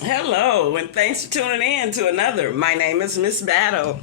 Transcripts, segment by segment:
Hello, and thanks for tuning in to another. My name is Miss Battle.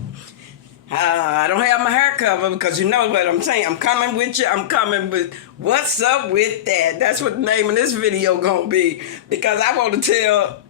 I don't have my hair covered because you know what I'm saying. I'm coming with you. I'm coming with what's up with that. That's what the name of this video gonna be because I want to tell.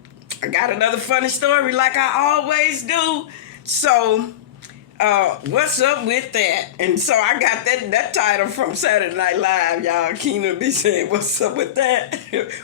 I got another funny story like I always do. So what's up with that? And so I got that title from Saturday Night Live, y'all. Keena be saying, "What's up with that?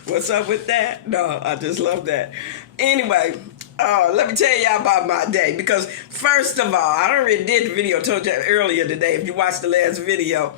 What's up with that?" No, I just love that. Anyway, let me tell y'all about my day because first of all, I already did the video. Told you earlier today. If you watched the last video.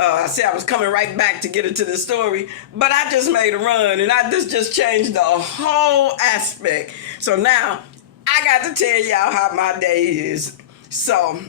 I said I was coming right back to get into the story, but I just made a run and I just changed the whole aspect. So now I got to tell y'all how my day is. So,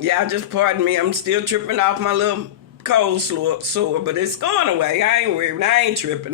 yeah, just pardon me. I'm still tripping off my little cold sore, but it's going away. I ain't worried. I ain't tripping.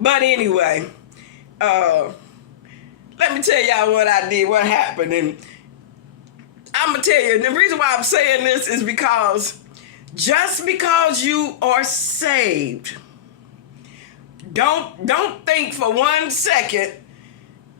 But anyway, let me tell y'all what I did, what happened. And I'm going to tell you, the reason why I'm saying this is because just because you are saved, don't think for 1 second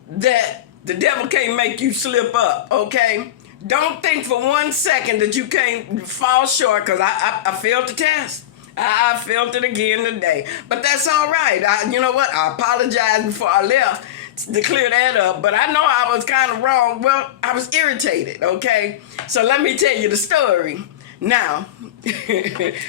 that the devil can't make you slip up, okay? Don't think for 1 second that you can't fall short, because I failed the test. I failed it again today. But that's all right. You know what? I apologized before I left to clear that up, but I know I was kind of wrong. Well, I was irritated, okay? So let me tell you the story. Now,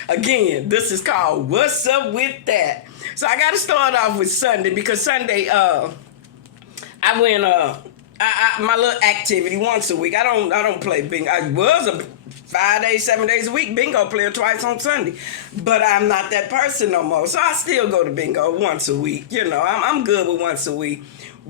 again, this is called What's Up With That? So I got to start off with Sunday because Sunday, I went my little activity once a week. I don't play bingo. I was a 5 days, 7 days a week bingo player twice on Sunday, but I'm not that person no more. So I still go to bingo once a week. You know, I'm good with once a week.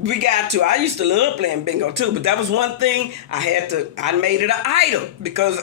I used to love playing bingo too, but that was one thing I made it an idol because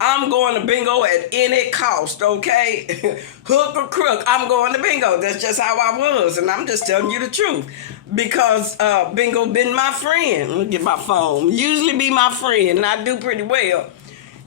I'm going to bingo at any cost, okay? Hook or crook, I'm going to bingo. That's just how I was, and I'm just telling you the truth. Because bingo been my friend. Let me get my phone. Usually be my friend, and I do pretty well.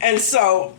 And so,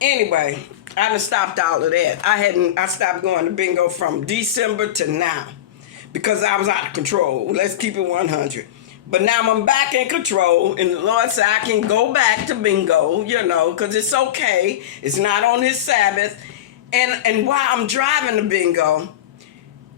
anyway, I done stopped all of that. I stopped going to bingo from December to now because I was out of control. Let's keep it 100. But now I'm back in control, and the Lord said I can go back to bingo, you know, because it's okay. It's not on His Sabbath. And while I'm driving to bingo,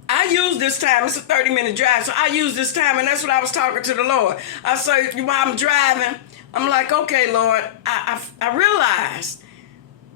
I use this time. It's a 30-minute drive, so I use this time, and that's what I was talking to the Lord. I say, while I'm driving, I'm like, okay, Lord, I realized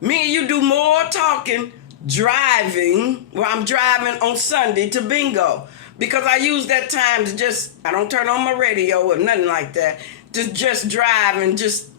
me and you do more talking driving while I'm driving on Sunday to bingo. Because I use that time to I don't turn on my radio or nothing like that. Just drive and just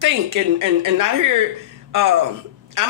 think. And I hear, I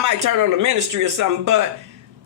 might turn on the ministry or something, but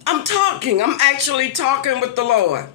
I'm talking. I'm actually talking with the Lord.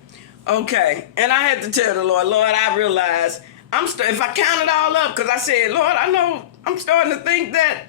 Okay. And I had to tell the Lord, I realize if I count it all up, because I said, Lord, I know I'm starting to think that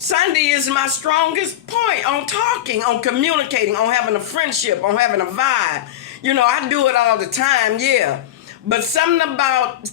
Sunday is my strongest point on talking, on communicating, on having a friendship, on having a vibe. You know, I do it all the time, yeah. But something about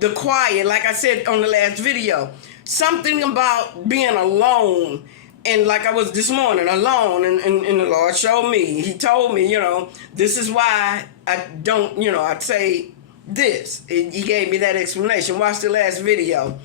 the quiet, like I said on the last video, something about being alone. And like I was this morning, alone, and the Lord showed me. He told me, you know, this is why I don't, you know, I'd say this. He gave me that explanation. Watch the last video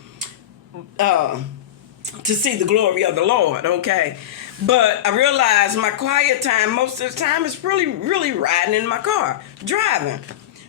to see the glory of the Lord, okay? But I realized my quiet time, most of the time, is really riding in my car, driving.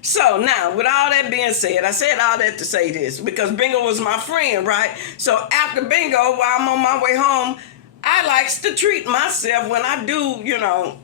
So now, with all that being said, I said all that to say this, because bingo was my friend, right? So after bingo, while I'm on my way home, I likes to treat myself when I do, you know,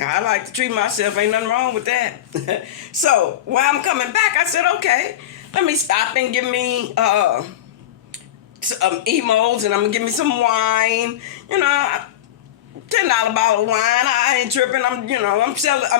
I like to treat myself. Ain't nothing wrong with that. So while I'm coming back, I said, okay, let me stop and give me some emos, and I'm gonna give me some wine. You know, $10 bottle of wine. I ain't tripping. I'm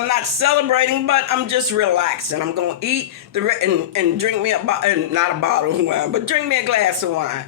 not celebrating, but I'm just relaxing. I'm gonna eat and drink me not a bottle of wine, but drink me a glass of wine.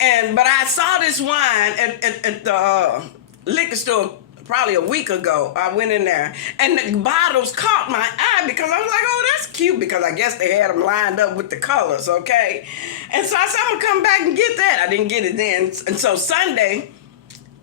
But I saw this wine at the liquor store probably a week ago. I went in there, and the bottles caught my eye because I was like, oh, that's cute, because I guess they had them lined up with the colors, okay? And so I said, I'm going to come back and get that. I didn't get it then. And so Sunday,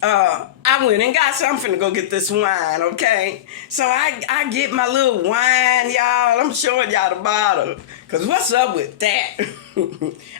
I went and got some. I'm finna go get this wine, okay? So I get my little wine, y'all. I'm showing y'all the bottle. Cause what's up with that?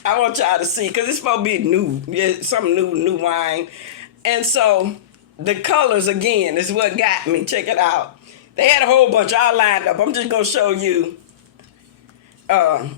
I want y'all to see, cause it's supposed to be new. Yeah, some new wine. And so the colors again is what got me. Check it out. They had a whole bunch all lined up. I'm just gonna show you a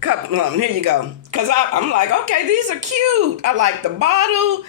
couple of them. Here you go. Cause I'm like, okay, these are cute. I like the bottle.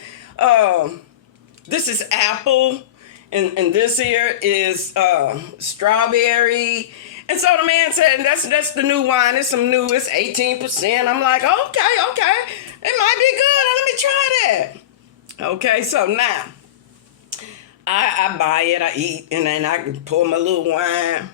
This is apple, and this here is strawberry. And so the man said, that's the new wine. It's some new, it's 18%. I'm like, okay. It might be good. Let me try that. Okay, so now, I buy it, I eat, and then I can pour my little wine.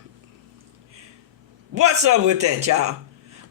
What's up with that, y'all?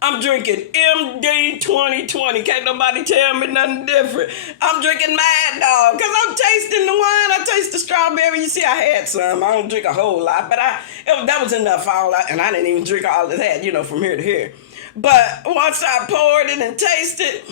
I'm drinking MD 2020. Can't nobody tell me nothing different. I'm drinking Mad Dog because I'm tasting the wine. I taste the strawberry. You see, I had some. I don't drink a whole lot, but that was enough. And I didn't even drink all of that, from here to here. But once I poured it and tasted,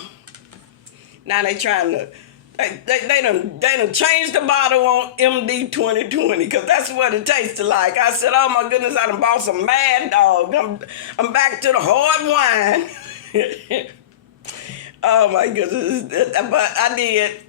now they trying to. They done changed the bottle on MD 2020 because that's what it tasted like. I said, oh my goodness, I done bought some Mad Dog. I'm back to the hard wine. Oh my goodness. But I did.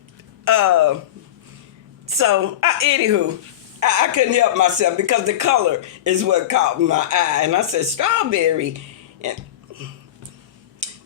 Anywho, I couldn't help myself because the color is what caught my eye. And I said, strawberry. And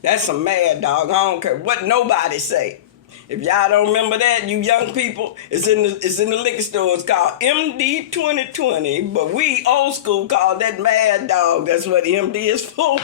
that's some Mad Dog. I don't care what nobody say. If y'all don't remember that, you young people, it's in the liquor store. It's called MD 2020, but we old school call that Mad Dog. That's what MD is for.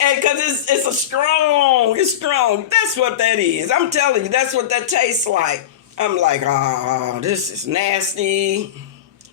And because it's strong. That's what that is. I'm telling you, that's what that tastes like. I'm like, oh, this is nasty.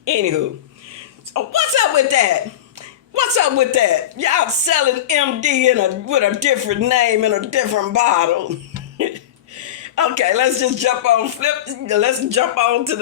Anywho, so what's up with that? What's up with that? Y'all selling MD with a different name in a different bottle. Okay, let's just jump on to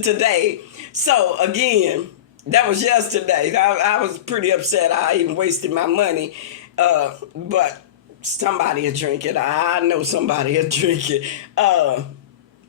today. So again, that was yesterday. I was pretty upset. I even wasted my money. But somebody will drink it. I know somebody will drink it.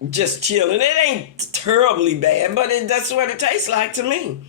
Just chilling. It ain't terribly bad, but that's what it tastes like to me.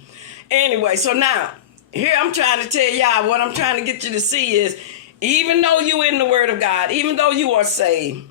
Anyway, so now, here I'm trying to tell y'all what I'm trying to get you to see is, even though you in the Word of God, even though you are saved,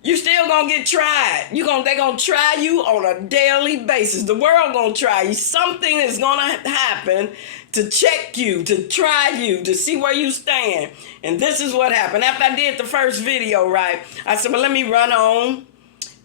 you still gonna get tried. They gonna try you on a daily basis. The world gonna try you. Something is gonna happen to check you, to try you, to see where you stand. And this is what happened. After I did the first video, right, I said, well, let me run on.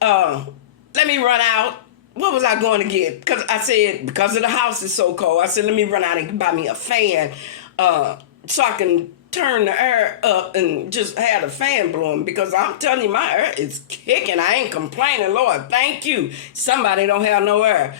Let me run out. What was I going to get? Because I said, because of the house is so cold, I said, let me run out and buy me a fan so I can turn the air up and just have the fan blowing, because I'm telling you, my air is kicking. I ain't complaining. Lord, thank you. Somebody don't have no air.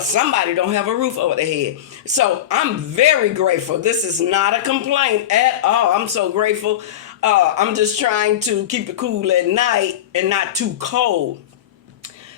Somebody don't have a roof over their head. So I'm very grateful. This is not a complaint at all. I'm so grateful. I'm just trying to keep it cool at night and not too cold.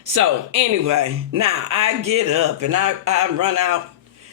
So anyway, now I get up and I run out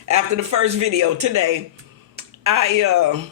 after the first video today. I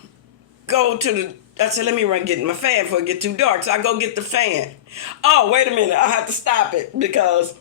said, let me run get my fan before it get too dark. So I go get the fan. Oh, wait a minute. I have to stop it because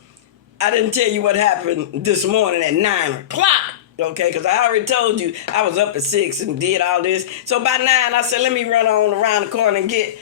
I didn't tell you what happened this morning at 9 o'clock. Okay, because I already told you I was up at 6 and did all this. So by 9, I said, let me run on around the corner and get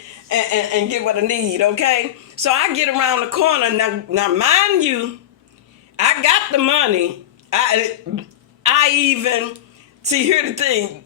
what I need, okay? So I get around the corner. Now mind you, I got the money. I even, see, here's the thing.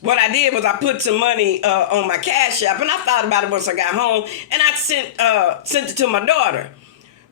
What I did was I put some money on my Cash App, and I thought about it once I got home, and I sent it to my daughter.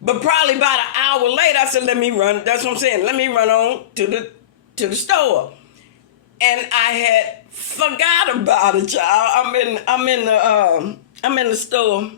But probably about an hour later, I said, let me run. That's what I'm saying. Let me run on to the store. And I had forgot about it, y'all. I'm in the store,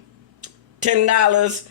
$10.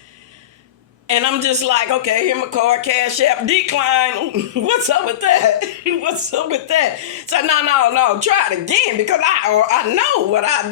And I'm just like, okay, here my card, Cash App, decline. What's up with that? What's up with that? So no, try it again, because I know what I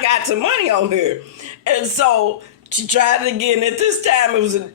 got some money on here. And so she tried it again. At this time, it was a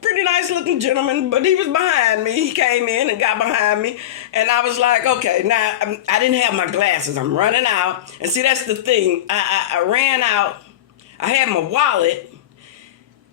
pretty nice looking gentleman, but he was behind me. He came in and got behind me. And I was like, okay, now I didn't have my glasses. I'm running out. And see, that's the thing. I ran out. I had my wallet.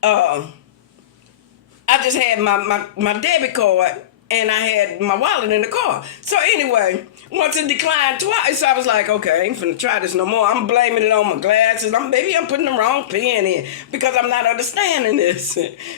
I just had my debit card and I had my wallet in the car. So anyway, once it declined twice, I was like, okay, I ain't finna try this no more. I'm blaming it on my glasses. Maybe I'm putting the wrong pen in because I'm not understanding this.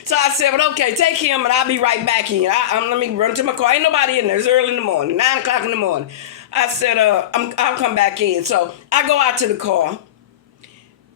So I said, but okay, take him and I'll be right back in. Let me run to my car. Ain't nobody in there. It's early in the morning, 9 o'clock in the morning. I said, I'll come back in. So I go out to the car.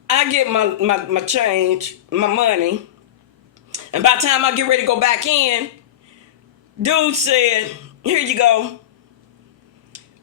I get my change, my money. And by the time I get ready to go back in, dude said, here you go.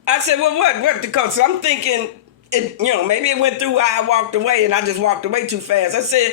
I said, well, what the cost? So I'm thinking, maybe it went through, I walked away and I just walked away too fast. I said,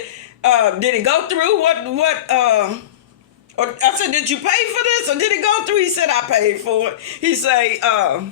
did it go through? I said, did you pay for this or did it go through? He said, I paid for it. He said,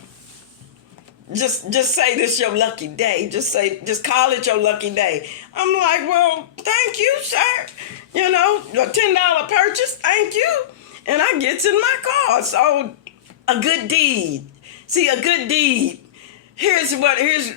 just say this your lucky day. Just call it your lucky day. I'm like, well, thank you, sir. A $10 purchase, thank you. And I gets in my car. So a good deed. See, a good deed.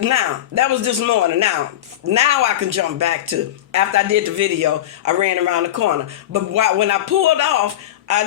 Now, that was this morning. Now I can jump back to, after I did the video, I ran around the corner. But when I pulled off,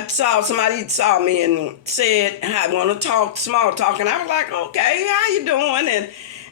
somebody saw me and said, I want to talk, small talk. And I was like, okay, how you doing? And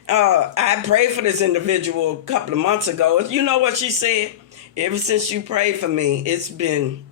I prayed for this individual a couple of months ago. You know what she said? Ever since you prayed for me, it's been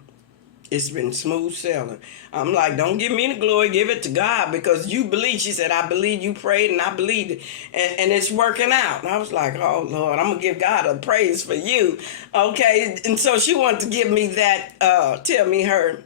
smooth sailing. I'm like, don't give me the glory, give it to God, because you believe. She said, I believe you prayed and I believed it. And it's working out. And I was like, oh, Lord, I'm going to give God a praise for you. Okay. And so she wanted to give me that, tell me her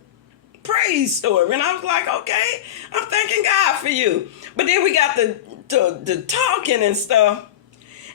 praise story. And I was like, okay, I'm thanking God for you. But then we got the talking and stuff.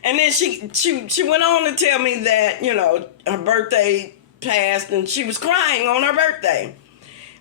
And then she went on to tell me that, her birthday passed and she was crying on her birthday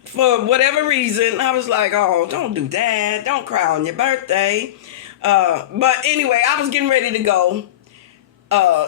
for whatever reason. I was like, oh, don't do that. Don't cry on your birthday. But anyway, I was getting ready to go.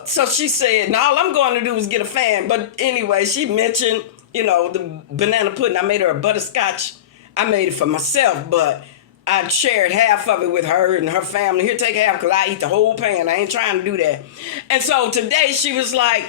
So she said, no, all I'm going to do is get a fan. But anyway, she mentioned, the banana pudding. I made her a butterscotch. I made it for myself, but I shared half of it with her and her family. Here, take half because I eat the whole pan. I ain't trying to do that. And so today she was like,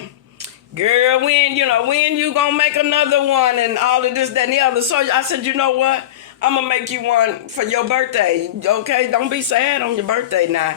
girl, when you gonna make another one and all of this, that, and the other. So I said, you know what? I'm gonna make you one for your birthday. Okay? Don't be sad on your birthday now.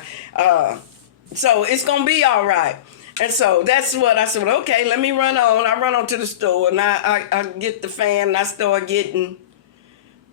So it's gonna be all right. And so that's what I said, okay, let me run on. I run on to the store and I get the fan and I start getting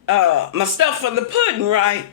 my stuff for the pudding, right?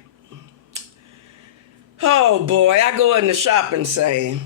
Oh boy, I go in the shopping sale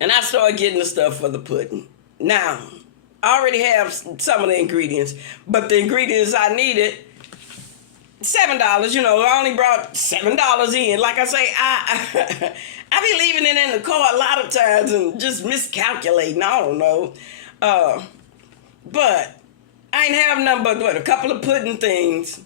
and I start getting the stuff for the pudding. Now, I already have some of the ingredients, but the ingredients I needed, $7, I only brought $7 in. Like I say, I be leaving it in the car a lot of times and just miscalculating. I don't know. But I ain't have nothing but a couple of pudding things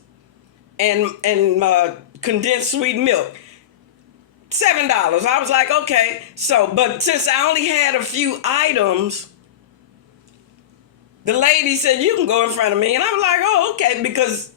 and condensed sweet milk. $7. I was like, okay. So, but since I only had a few items, the lady said, you can go in front of me. And I was like, oh, okay. Because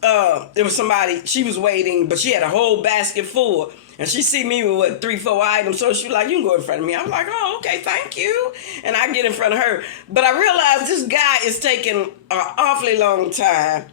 there was somebody, she was waiting, but she had a whole basket full. And she see me with 3-4 items. So she was like, you can go in front of me. I was like, oh, okay, thank you. And I get in front of her. But I realized this guy is taking an awfully long time.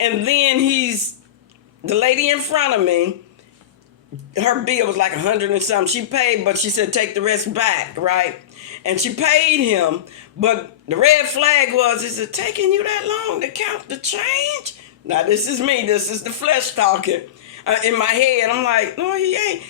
And then the lady in front of me, her bill was like 100 and something. She paid, but she said, take the rest back, right? And she paid him. But the red flag was, is it taking you that long to count the change? Now, this is me. This is the flesh talking. In my head, I'm like, no, he ain't.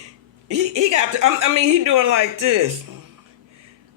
He got to, he doing like this.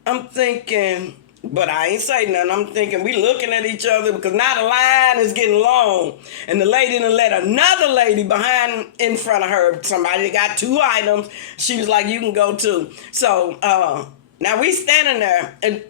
I'm thinking, but I ain't saying nothing. I'm thinking, we looking at each other because now the line is getting long. And the lady done let another lady in front of her, somebody that got 2 items, she was like, you can go too. So now we standing there, and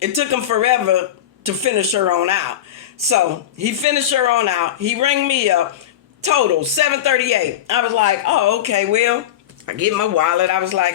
it took him forever to finish her on out. So he finished her on out. He rang me up. Total $7.38. I was like, oh, okay, well, I get my wallet. I was like,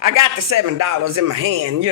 I got the $7 in my hand,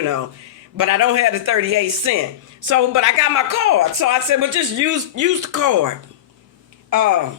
but I don't have the 38 cents. So, but I got my card. So I said, well, just use the card.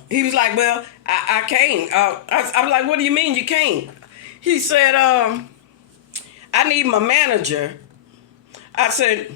He was like, well, I can't. I was like, what do you mean you can't? He said, I need my manager. I said,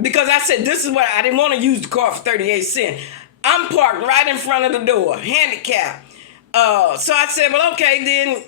because I said, this is what I didn't want to use the car for 38 cents. I'm parked right in front of the door, handicapped. So I said, well, okay, then,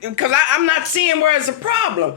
because I'm not seeing where it's a problem.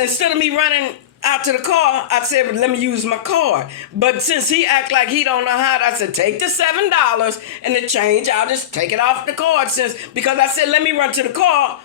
Instead of me running out to the car, I said, well, let me use my card. But since he act like he don't know how, I said, take the $7 and the change. I'll just take it off the card because I said, let me run to the car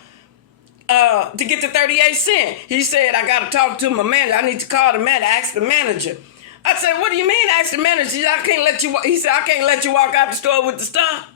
to get the 38 cents. He said, I got to talk to my manager. I need to call the manager, ask the manager. I said, what do you mean ask the manager? He said, I can't let you walk out the store with the stuff.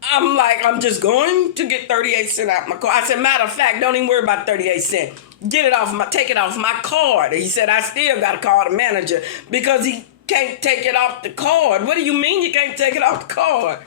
I'm like, I'm just going to get 38 cents out my car. I said, matter of fact, don't even worry about 38 cents. Take it off my card. He said, I still got to call the manager because he can't take it off the card. What do you mean you can't take it off the card?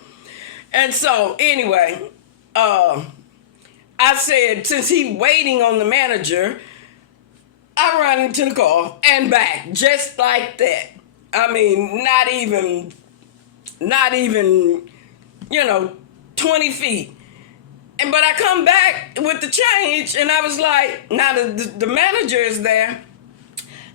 And so, anyway, I said, since he waiting on the manager, I run into the car and back, just like that. I mean, not even, 20 feet. But I come back with the change, and I was like, now the manager is there,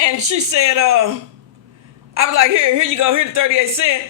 and she said, I was like, here you go, here the 38 cents.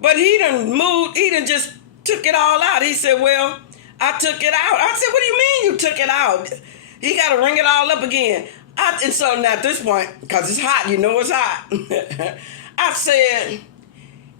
But he done just took it all out. He said, well, I took it out. I said, what do you mean you took it out? He got to ring it all up again. And so now at this point, because it's hot, it's hot. I said,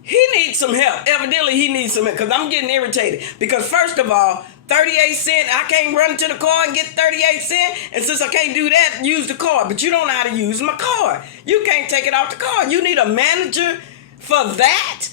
he needs some help. Evidently, he needs some help because I'm getting irritated. Because first of all, 38 cents, I can't run to the car and get 38 cents. And since I can't do that, use the card. But you don't know how to use my card. You can't take it off the card. You need a manager for that.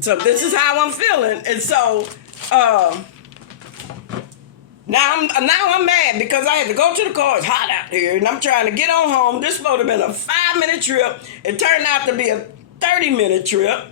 So this is how I'm feeling. And so now I'm mad because I had to go to the car. It's hot out here, and I'm trying to get on home. This would have been a 5-minute trip. It turned out to be a 30-minute trip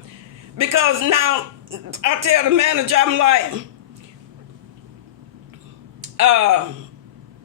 because now I tell the manager, I'm like,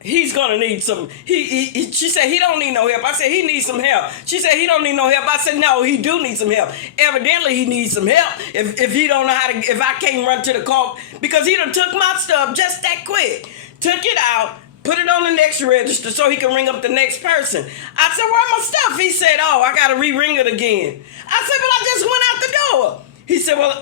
he's gonna need some. She said he don't need no help. I said he needs some help. She said he don't need no help. I said no, he do need some help. Evidently he needs some help. If he don't know how to, if I can't run to the car because he done took my stuff just that quick, took it out, put it on the next register so he can ring up the next person. I said, where my stuff? He said, oh, I gotta re-ring it again. I said, but I just went out the door. He said, well,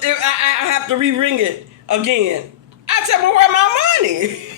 I have to re-ring it again. I said, well, where my money?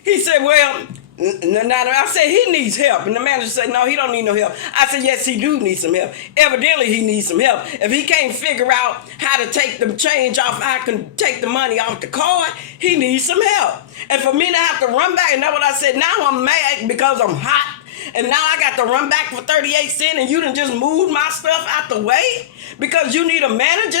He said, well, I said, he needs help. And the manager said, no, he don't need no help. I said, yes, he do need some help. Evidently, he needs some help. If he can't figure out how to take the change off, I can take the money off the card, he needs some help. And for me to have to run back, and that's what I said, now I'm mad because I'm hot. And now I got to run back for 38 cents and you done just moved my stuff out the way because you need a manager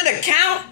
to count.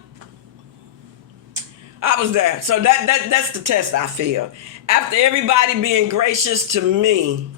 I was there. So that's the test I feel. After everybody being gracious to me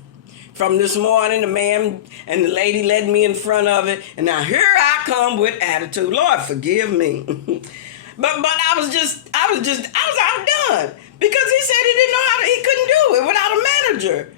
from this morning, the man and the lady led me in front of it, and now here I come with attitude. Lord, forgive me. but I was outdone because he said he didn't know how to, he couldn't do it without a manager.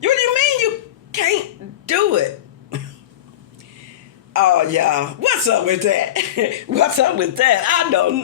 What do you mean you can't do it? Oh, y'all, what's up with that? What's up with that? I don't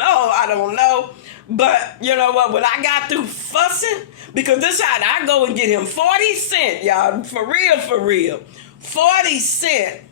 know. But you know what? When I got through fussing, because this how I go and get him 40 cents, y'all, for real. 40 cents.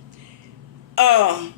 And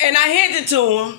I handed it to him.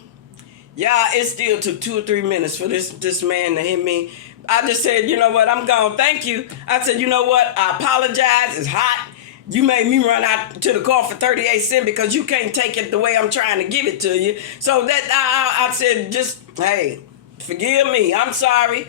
Y'all, it still took 2 or 3 minutes for this man to hit me. I just said, you know what? I'm gone. Thank you. I said, you know what? I apologize. It's hot. You made me run out to the car for 38 cents because you can't take it the way I'm trying to give it to you. So that I said, just, hey, forgive me. I'm sorry.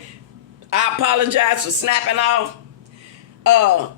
I apologize for snapping off.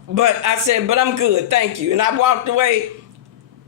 But I said, but I'm good. Thank you. And I walked away.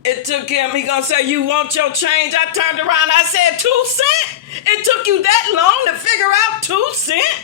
It took him, he gonna say, you want your change? I turned around, I said, 2 cents? It took you that long to figure out 2 cents?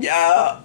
Yeah,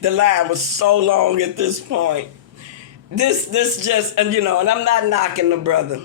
the line was so long at this point. This just, and and I'm not knocking the brother,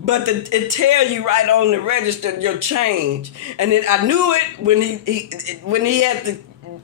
but it tell you right on the register your change. And then I knew it when he had to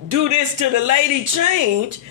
do this to the lady change,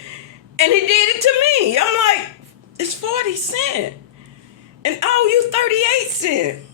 and he did it to me. I'm like, it's 40 cents, and you 38 cents.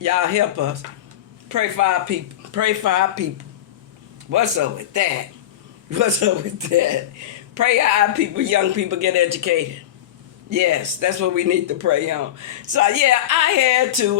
Y'all help us. Pray for our people. Pray for our people. What's up with that? Pray our people, young people get educated. Yes, that's what we need to pray on. So yeah, I had to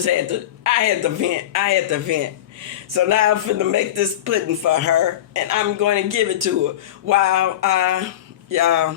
vent. I had to vent. So now I'm finna make this pudding for her, and I'm going to give it to her while y'all,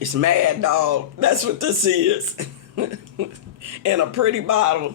it's Mad Dog. That's what this is. In a pretty bottle.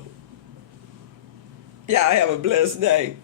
Y'all have a blessed day.